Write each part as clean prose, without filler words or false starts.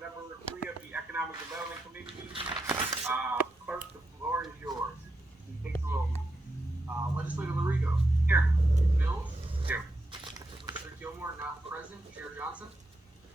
number 3 of the Economic Development Committee. Clerk, the floor is yours. You take the roll. Legislator Larigo. Here. Mills. Here. Legislator Gilmore, not present. Chair Johnson.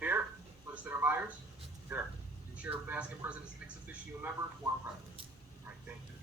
Here. Legislator Myers. Here. And Chair Baskin, present as an ex officio member, quorum present. All right, thank you.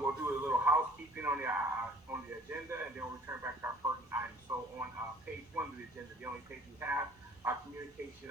We'll do a little housekeeping on the agenda, and then we'll return back to our pertinent items. So on page 1 of the agenda, the only page we have, communication.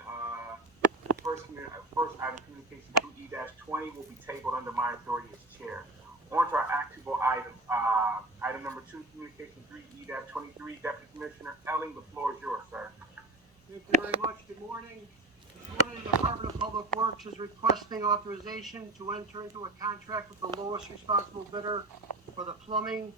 First item, communication 2E-20 will be tabled under my authority as chair. On to our actionable items. Item number 2, communication 3E-23. Deputy Commissioner Elling, the floor is yours, sir. Thank you very much. Good morning. This morning, the Department of Public Works is requesting authorization to enter into a contract with the lowest responsible bidder for the plumbing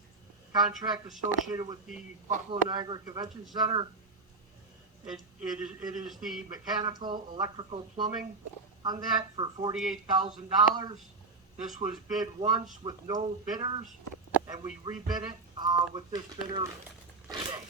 contract associated with the Buffalo Niagara Convention Center. It is the mechanical, electrical, plumbing on that for $48,000. This was bid once with no bidders, and we rebid it with this bidder today.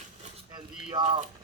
And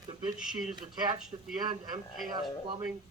the bid sheet is attached at the end. MKS Plumbing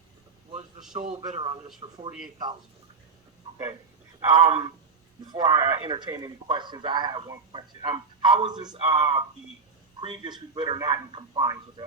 was the sole bidder on this for $48,000. Okay. Before I entertain any questions, I have one question. How was this the previous bidder not in compliance with the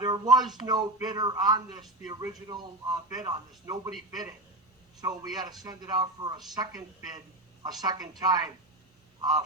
There was no bidder on this, the original bid on this. Nobody bid it. So we had to send it out for a second bid, a second time,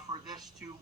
for this to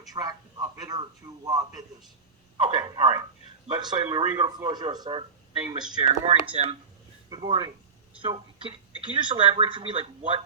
attract a bidder to bid this. Okay, all right. Legislator Larigo, the floor is yours, sir. Thank you, Mr. Chair. Good morning, Tim. Good morning. So can you just elaborate for me, like what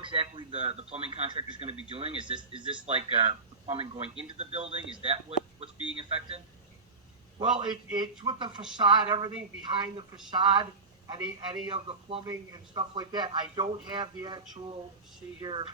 exactly the plumbing contractor is going to be doing? Is this like the plumbing going into the building? Is that what's being affected? Well, it's with the facade, everything behind the facade, any of the plumbing and stuff like that. I don't have the actual, see here,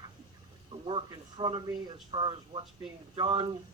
the work in front of me as far as what's being done.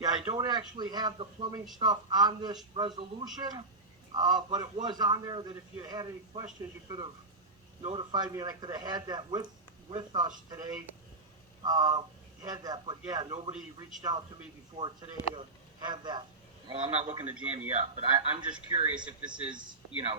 Yeah, I don't actually have the plumbing stuff on this resolution, but it was on there that if you had any questions, you could have notified me, and I could have had that with us today. Had that, but yeah, nobody reached out to me before today to have that. Well, I'm not looking to jam you up, but I'm just curious if this is,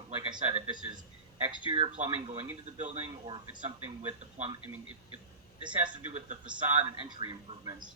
like I said, if this is exterior plumbing going into the building, or if it's something with the plumbing. I mean, if this has to do with the facade and entry improvements,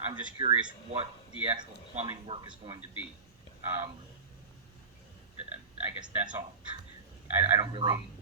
I'm just curious what the actual plumbing work is going to be. I guess that's all. I don't really.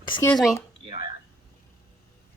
Excuse me.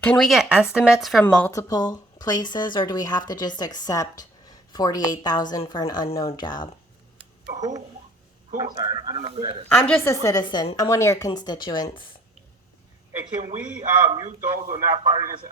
Can we get estimates from multiple places, or do we have to just accept $48,000 for an unknown job? Who? I'm sorry, I don't know who that is. I'm just a citizen. I'm one of your constituents. And can we mute those who are not part of this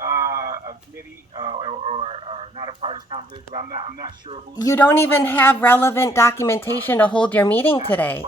committee or not a part of this conversation? Because I'm not sure who. You don't even have relevant documentation to hold your meeting today.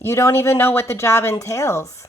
You don't even know what the job entails.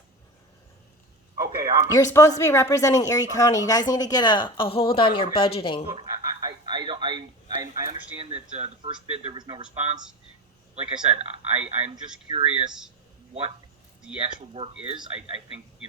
Okay, You're supposed to be representing Erie County. You guys need to get a hold on your budgeting. Look, I understand that the first bid there was no response. Like I said, I'm just curious what the actual work is. I think I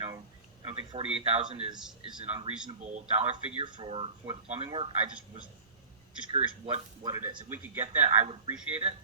don't think $48,000 is an unreasonable dollar figure for the plumbing work. I was just curious what it is. If we could get that, I would appreciate it.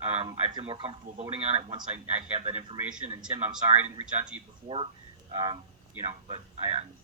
I feel more comfortable voting on it once I have that information. And Tim, I'm sorry I didn't reach out to you before. But I'm,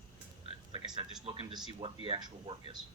like I said, just looking to see what the actual work is.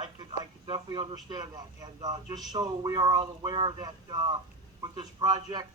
I could definitely understand that, and just so we are all aware that with this project,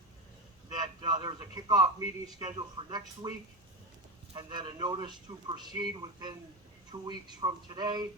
that there's a kickoff meeting scheduled for next week, and then a notice to proceed within 2 weeks from today,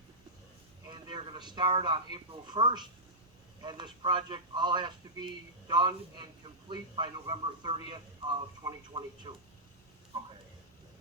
and they're going to start on April 1st, and this project all has to be done and complete by November 30th of 2022. Okay.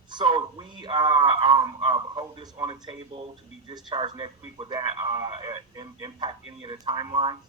So if we hold this on the table to be discharged next week, would that impact any of the timelines?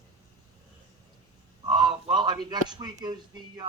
Well, I mean, next week is the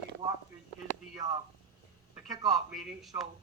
kickoff meeting. So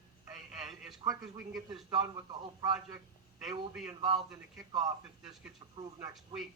as quick as we can get this done with the whole project, they will be involved in the kickoff if this gets approved next week.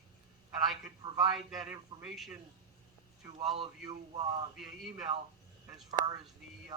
And I could provide that information to all of you via email as far as the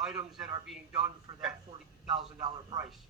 items that are being done for that $40,000 price.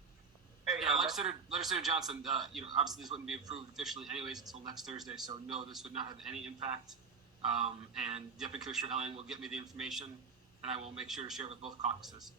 Hey, Yeah, Legislator Johnson, obviously this wouldn't be approved officially anyways until next Thursday, so no, this would not have any impact. And Deputy Commissioner Elling will get me the information, and I will make sure to share it with both caucuses.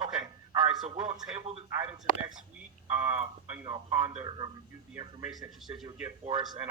okay, all right, so we'll table this item to next week, upon the review the information that you said you'll get for us, and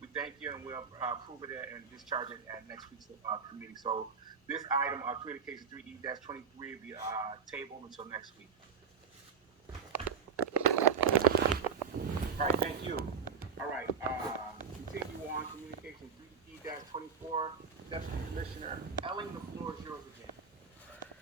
we thank you, and we'll approve it and discharge it at next week's committee. So this item, Communication 3E-23, will be tabled until next week. All right, thank you. All right, continue on, Communication 3E-24, Deputy Commissioner Elling, the floor is yours again.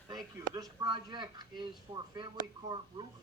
Thank you. This project is for family court roof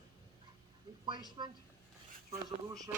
replacement. This resolution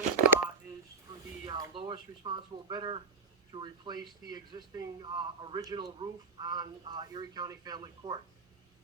is for the lowest responsible bidder to replace the existing original roof on Erie County Family Court.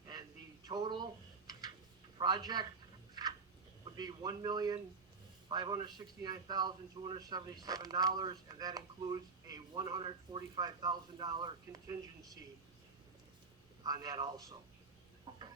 And the total project would be $1,569,277, and that includes a $145,000 contingency on that also. Okay.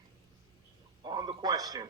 On the question,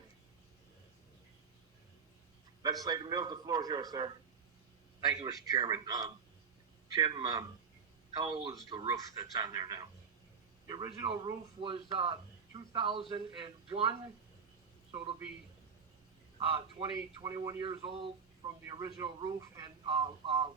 Legislator Mills, the floor is yours, sir. Thank you, Mr. Chairman. Tim, how old is the roof that's on there now? The original roof was 2001, so it'll be 21 years old from the original roof, and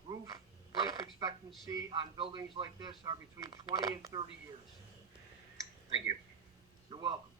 roof life expectancy on buildings like this are between 20 and 30 years. Thank you. You're welcome.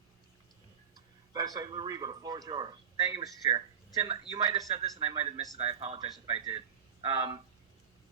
Legislator Lurigo, the floor is yours. Thank you, Mr. Chair. Tim, you might have said this, and I might have missed it. I apologize if I did.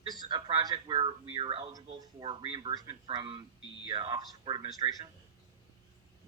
This is a project where we are eligible for reimbursement from the Office of Court Administration.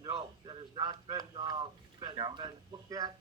No, that has not been looked at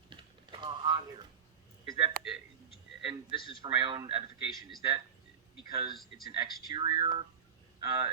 on here. Is that, and this is for my own edification, is that because it's an exterior,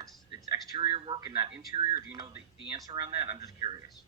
it's exterior work and not interior? Do you know the answer on that? I'm just curious.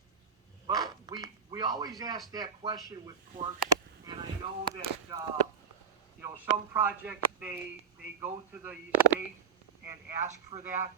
Well, we always ask that question with courts, and I know that some projects they go to the state and ask for that,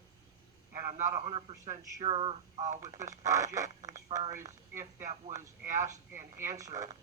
and I'm not 100% sure with this project as far as if that was asked and answered.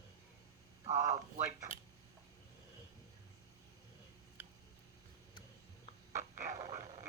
We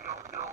don't know.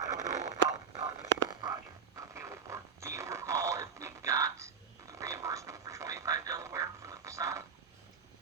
I don't know about this project on Family Court. Do you recall if we got the reimbursement for 25 Delaware for the facade?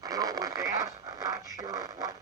I know it was asked. I'm not sure what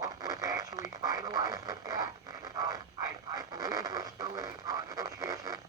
was actually finalized with that. And I believe we're still in negotiations,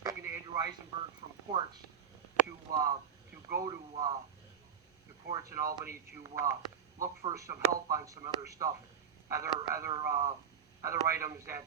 speaking to Andrew Eisenberg from courts, to go to the courts in Albany to look for some help on some other stuff, other items that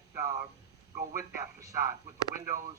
go with that facade, with the windows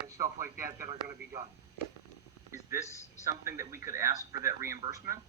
and stuff like that are going to be done. Is this something that we could ask for that reimbursement?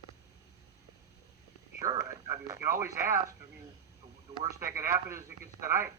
Sure. I mean, we can always ask. I mean, the worst that could happen is it gets denied.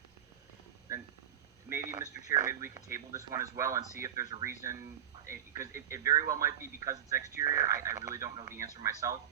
Then maybe, Mr. Chair, maybe we could table this one as well and see if there's a reason, because it very well might be because it's exterior. I really don't know the answer myself.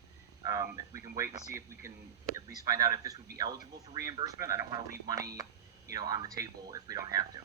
If we can wait and see if we can at least find out if this would be eligible for reimbursement. I don't want to leave money, on the table if we don't have to.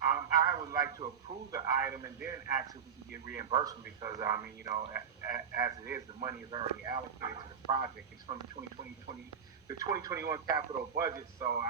I would like to approve the item and then ask if we can get reimbursement because, as it is, the money is already allocated to the project. It's from the 2021 capital budget, so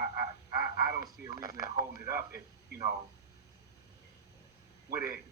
I don't see a reason in holding it up if, with it,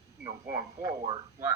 going forward. Well,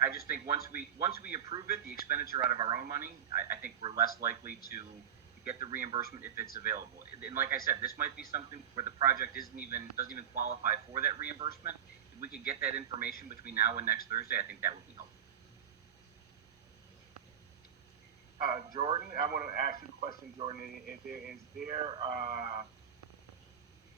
I just think once we approve it, the expenditure out of our own money, I think we're less likely to get the reimbursement if it's available. And like I said, this might be something where the project doesn't even qualify for that reimbursement. If we could get that information between now and next Thursday, I think that would be helpful. Jordan, I want to ask you a question, Jordan.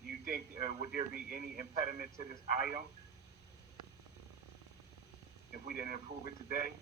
You think, would there be any impediment to this item if we didn't approve it today?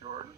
Jordan?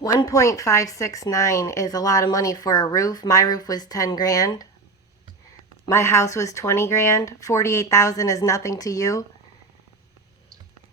$1.569 is a lot of money for a roof. My roof was 10 grand. My house was 20 grand. 48,000 is nothing to you.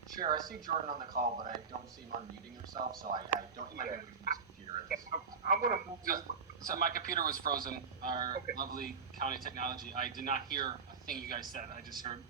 Chair, I see Jordan on the call, but I don't see him unmuting himself, so I don't, he might be able to use his computer at this. I'm gonna move this. So my computer was frozen. Our Okay. lovely county technology. I did not hear a thing you guys said. I just heard.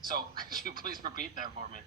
So could you please repeat that for me?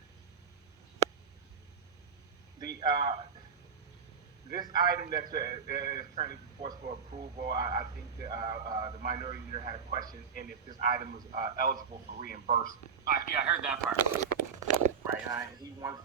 This item that's is currently before us for approval, I think the minority leader had a question in if this item was eligible for reimbursement. Yeah, I heard that part. Right, and he wants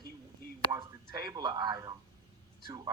he wants to table an item to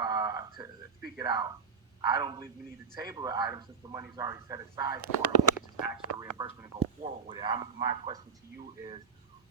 speak it out. I don't believe we need to table the item since the money's already set aside for it. We can just ask for reimbursement and go forward with it. My question to you is,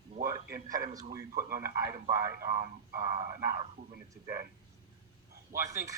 what impediments will we be putting on the item by not approving it today? Well, I think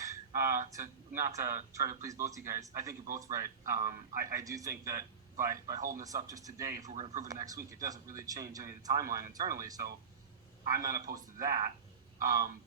not to try to please both you guys, I think you're both right. I do think that by holding this up just today, if we're going to approve it next week, it doesn't really change any of the timeline internally. So I'm not opposed to that.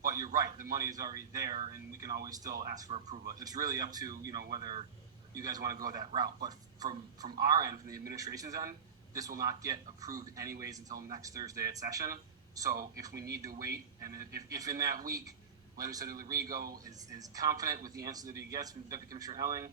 But you're right, the money is already there, and we can always still ask for approval. It's really up to whether you guys want to go that route. But from our end, from the administration's end, this will not get approved anyways until next Thursday at session. So if we need to wait, and if in that week Legislator Larigo is confident with the answer that he gets from Deputy Commissioner Elling,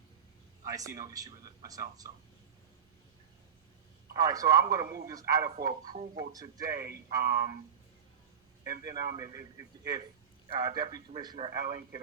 I see no issue with it myself. So. All right, so I'm going to move this item for approval today. And then if Deputy Commissioner Elling could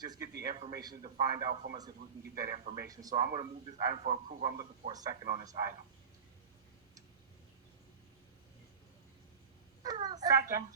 just get the information to find out from us if we can get that information. So I'm going to move this item for approval. I'm looking for a second on this item. Second.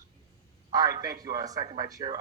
All right, thank you. Second by Chair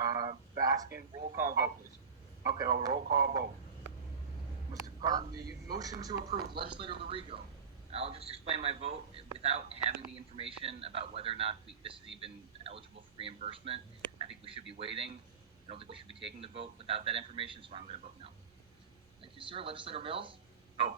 Baskin. Roll call vote, please. Okay, roll call vote. Mr. Clerk. On the motion to approve, Legislator Larigo. I'll just explain my vote without having the information about whether or not this is even eligible for reimbursement. I think we should be waiting. I don't think we should be taking the vote without that information, so I'm going to vote no. Thank you, sir. Legislator Mills? No.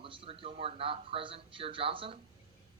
Legislator Gilmore not present. Chair Johnson?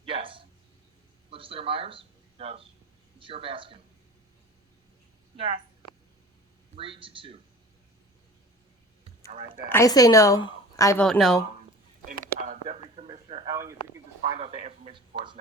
Yes. Legislator Myers? Yes. And Chair Baskin? Yes. 3-2. All right. I say no. I vote no. And Deputy Commissioner Elling, if you can just find out the information for us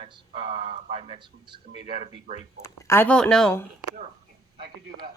by next week's committee, that'd be grateful. I vote no. Sure, I could do that.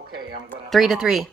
Okay, I'm gonna 3-3.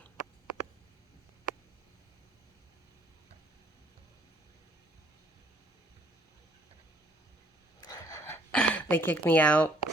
They kicked me out.